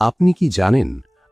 আপনি কি জানেন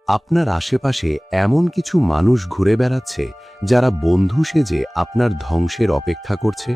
আপনার আশেপাশে এমন কিছু মানুষ ঘুরে বেড়াচ্ছে যারা বন্ধু সেজে আপনার ধ্বংসের অপেক্ষা করছে?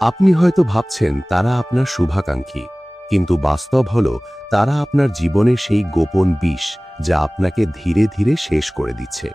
আপনি হয়তো ভাবছেন তারা আপনার শুভাকাঙ্ক্ষী, কিন্তু বাস্তব হলো তারা আপনার জীবনের সেই গোপন বিষ যা আপনাকে ধীরে ধীরে শেষ করে দিচ্ছে।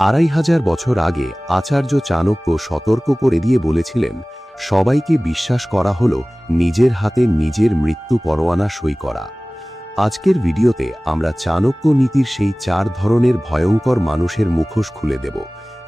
২৫০০ বছর আগে আচার্য চাণক্য সতর্ক করে দিয়ে বলেছিলেন, সবাইকে বিশ্বাস করা হলো নিজের হাতে নিজের মৃত্যু পরোয়ানা সই করা। আজকের ভিডিওতে আমরা চাণক্য নীতির সেই ৪ ধরনের ভয়ঙ্কর মানুষের মুখোশ খুলে দেব,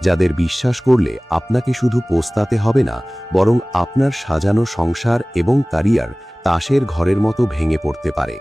যাদের বিশ্বাস করলে আপনাকে শুধু পস্তাতে হবে না, বরং আপনার সাজানো সংসার এবং ক্যারিয়ার তাসের ঘরের মতো ভেঙে পড়তে পারে।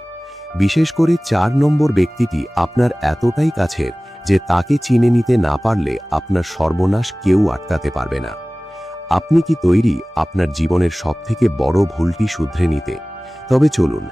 বিশেষ করে ৪ নম্বর ব্যক্তিটি আপনার এতটাই কাছের যে তাকে চিনে নিতে না পারলে আপনার সর্বনাশ কেউ আটকাতে পারবে না। আপনি কি তৈরি আপনার জীবনের সবথেকে বড় ভুলটি শুধরে নিতে? তবে চলুন,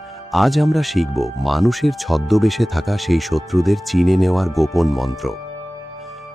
আজ আমরা শিখব মানুষের ছদ্মবেশে থাকা সেই শত্রুদের চিনে নেওয়ার গোপন মন্ত্র।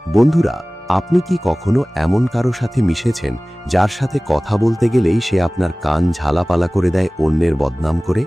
বন্ধুরা, আপনি কি কখনো এমন কারো সাথে মিশেছেন যার সাথে কথা বলতে গেলেই সে আপনার কান ঝালাপালা করে দেয় অন্যের বদনাম করে?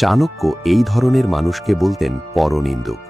চাণক্য এই ধরনের মানুষকে বলতেন পরনিন্দুক।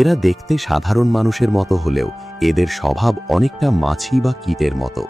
এরা দেখতে সাধারণ মানুষের মতো হলেও এদের স্বভাব অনেকটা মাছি বা কীটের মতো।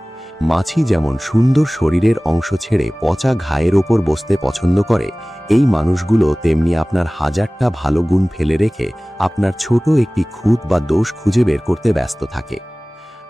মাছি যেমন সুন্দর শরীরের অংশ ছেড়ে পচা ঘায়ের ওপর বসতে পছন্দ করে, এই মানুষগুলো তেমনি আপনার হাজারটা ভালো গুণ ফেলে রেখে আপনার ছোট একটি খুঁত বা দোষ খুঁজে বের করতে ব্যস্ত থাকে।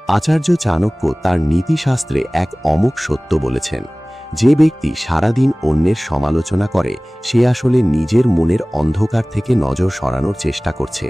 আচার্য চাণক্য তার নীতিশাস্ত্রে এক অমোঘ সত্য বলেছেন, যে ব্যক্তি সারাদিন অন্যের সমালোচনা করে সে আসলে নিজের মনের অন্ধকার থেকে নজর সরানোর চেষ্টা করছে।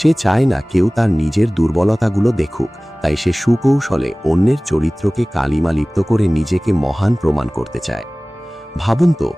সে চায় না কেউ তার নিজের দুর্বলতাগুলো দেখুক, তাই সে সুকৌশলে অন্যের চরিত্রকে কালিমা লিপ্ত করে নিজেকে মহান প্রমাণ করতে চায়। ভাবুন তো,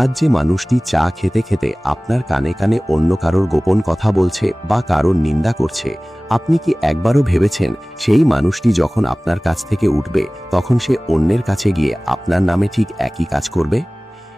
আজ যে মানুষটি চা খেতে খেতে আপনার কানে কানে অন্য কারোর গোপন কথা বলছে বা কারোর নিন্দা করছে, আপনি কি একবারও ভেবেছেন সেই মানুষটি যখন আপনার কাছ থেকে উঠবে তখন সে অন্যের কাছে গিয়ে আপনার নামে ঠিক একই কাজ করবে?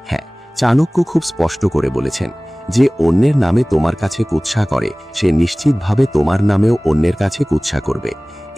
হ্যাঁ, চাণক্য খুব স্পষ্ট করে বলেছেন, যে অন্যের নামে তোমার কাছে কুৎসা করে সে নিশ্চিতভাবে তোমার নামেও অন্যের কাছে কুৎসা করবে।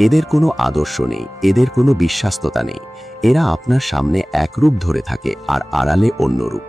এদের কোনো আদর্শ নেই, এদের কোনো বিশ্বাস্ততা নেই। এরা আপনার সামনে এক রূপ ধরে থাকে আর আড়ালে অন্য রূপ।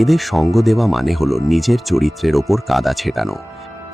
এদের সঙ্গ দেওয়া মানে হলো নিজের চরিত্রের ওপর কাদা ছেটানো।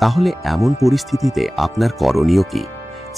তাহলে এমন পরিস্থিতিতে আপনার করণীয় কি?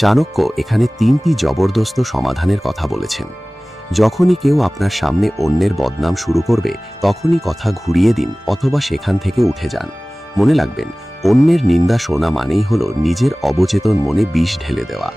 চাণক্য এখানে ৩টি জবরদস্ত সমাধানের কথা বলেছেন। যখনই কেউ আপনার সামনে অন্যের বদনাম শুরু করবে তখনই কথা ঘুরিয়ে দিন অথবা সেখান থেকে উঠে যান। মনে রাখবেন, অন্যের নিন্দা শোনা মানেই হলো নিজের অবচেতন মনে বিষ ঢেলে দেওয়া।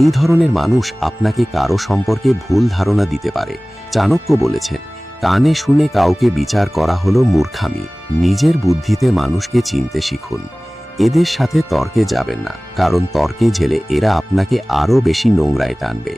এই ধরনের মানুষ আপনাকে কারো সম্পর্কে ভুল ধারণা দিতে পারে। চাণক্য বলেছেন, কানে শুনে কাউকে বিচার করা হলো মূর্খামি। নিজের বুদ্ধিতে মানুষকে চিনতে শিখুন। এদের সাথে তর্কে যাবেন না, কারণ তর্কে জেলে এরা আপনাকে আরও বেশি নোংরায় টানবে।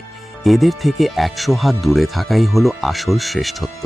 এদের থেকে ১০০ হাত দূরে থাকাই হলো আসল শ্রেষ্ঠত্ব।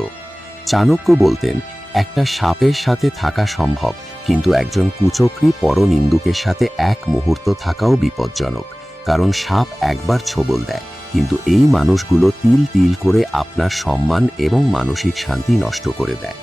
চাণক্য বলতেন, একটা সাপের সাথে থাকা সম্ভব, কিন্তু একজন কুচক্রী পরনিন্দুকের সাথে এক মুহূর্ত থাকাও বিপজ্জনক। কারণ সাপ একবার ছোবল দেয়, কিন্তু এই মানুষগুলো তিল তিল করে আপনার সম্মান এবং মানসিক শান্তি নষ্ট করে দেয়।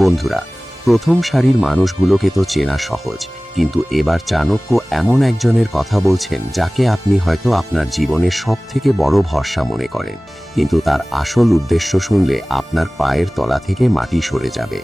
বন্ধুরা, প্রথম সারির মানুষগুলোকে তো চেনা সহজ, কিন্তু এবার চাণক্য এমন একজনের কথা বলছেন যাকে আপনি হয়তো আপনার জীবনের সবথেকে বড় ভরসা মনে করেন, কিন্তু তার আসল উদ্দেশ্য শুনলে আপনার পায়ের তলা থেকে মাটি সরে যাবে।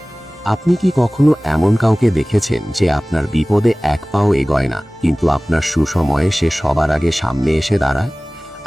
আপনি কি কখনো এমন কাউকে দেখেছেন যে আপনার বিপদে এক পাও এগোয় না, কিন্তু আপনার সুসময়ে সে সবার আগে সামনে এসে দাঁড়ায়?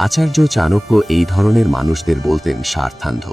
আচার্য চাণক্য এই ধরনের মানুষদের বলতেন স্বার্থান্ধ।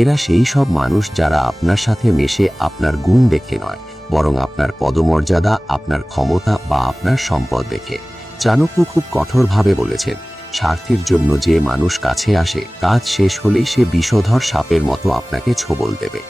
এরা সেই সব মানুষ যারা আপনার সাথে মেশে আপনার গুণ দেখে নয়, বরং আপনার পদমর্যাদা, আপনার ক্ষমতা বা আপনার সম্পদ দেখে। চাণক্য খুব কঠোরভাবে বলেছেন, স্বার্থের জন্য যে মানুষ কাছে আসে কাজ শেষ হলেই সে বিষধর সাপের মতো আপনাকে ছোবল দেবে।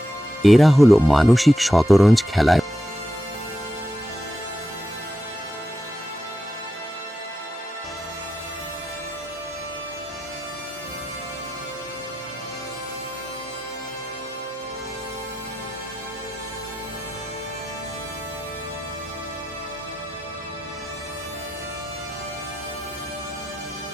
এরা হলো মানসিক শতরঞ্জ খেলায়